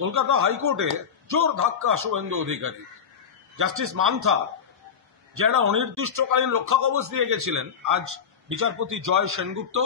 কলকাতা হাইকোর্টে জোর ধাক্কা শুভেন্দু অধিকারী। জাস্টিস মান্থা যারা অনির্দিষ্টকালীন রক্ষা কবচ দিয়ে গেছিলেন, আজ বিচারপতি জয় সেনগুপ্ত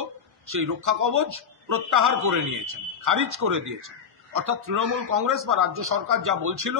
সেই রক্ষা কবচ প্রত্যাহার করে নিয়েছেন, খারিজ করে দিয়েছেন। অর্থাৎ তৃণমূল কংগ্রেস বা রাজ্য সরকার যা বলছিল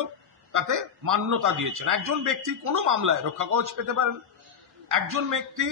তাতে মান্যতা দিয়েছেন। একজন ব্যক্তি কোনো মামলায় রক্ষা কবচ পেতে পারেন, একজন ব্যক্তি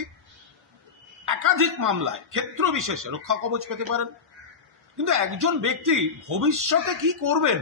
একাধিক মামলায় ক্ষেত্র বিশেষে রক্ষা কবচ পেতে পারেন, কিন্তু একজন ব্যক্তি ভবিষ্যতে কি করবেন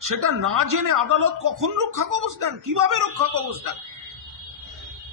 সেটা না জেনে আদালত কখন রক্ষা কবচ দেন, কিভাবে রক্ষা কবচ দেন?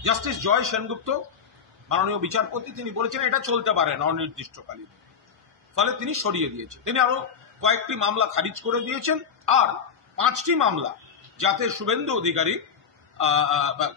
জাস্টিস জয় সেনগুপ্ত মাননীয় বিচারপতি তিনি বলেছেন এটা চলতে পারে না অনির্দিষ্টকালীন, ফলে তিনি সরিয়ে দিয়েছেন। তিনি আরো কয়েকটি মামলা খারিজ করে দিয়েছেন, আর 5টি মামলা যাতে শুভেন্দু অধিকারী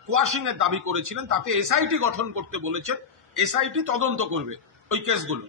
কোয়াশিং এর দাবি করেছিলেন তাতে এসআইটি গঠন করতে বলেছেন, এসআইটি তদন্ত করবে ওই কেসগুলো।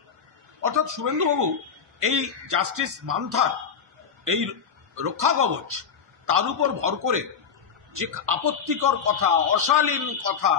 অর্থাৎ শুভেন্দুবাবু এই জাস্টিস মান্থার এই রক্ষা কবচ তার উপর ভর করে যে আপত্তিকর কথা, অশালীন কথা,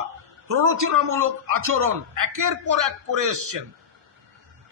প্ররোচনামূলক আচরণ একের পর এক করে এসছেন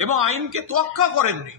এবং আইনকে তোয়াক্কা করেননি।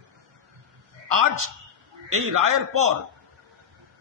আজ এই রায়ের পর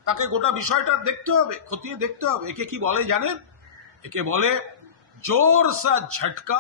তাকে গোটা বিষয়টা দেখতে হবে, খতিয়ে দেখতে হবে। একে কি বলে জানেন? একে বলে জোর সা ঝটকা।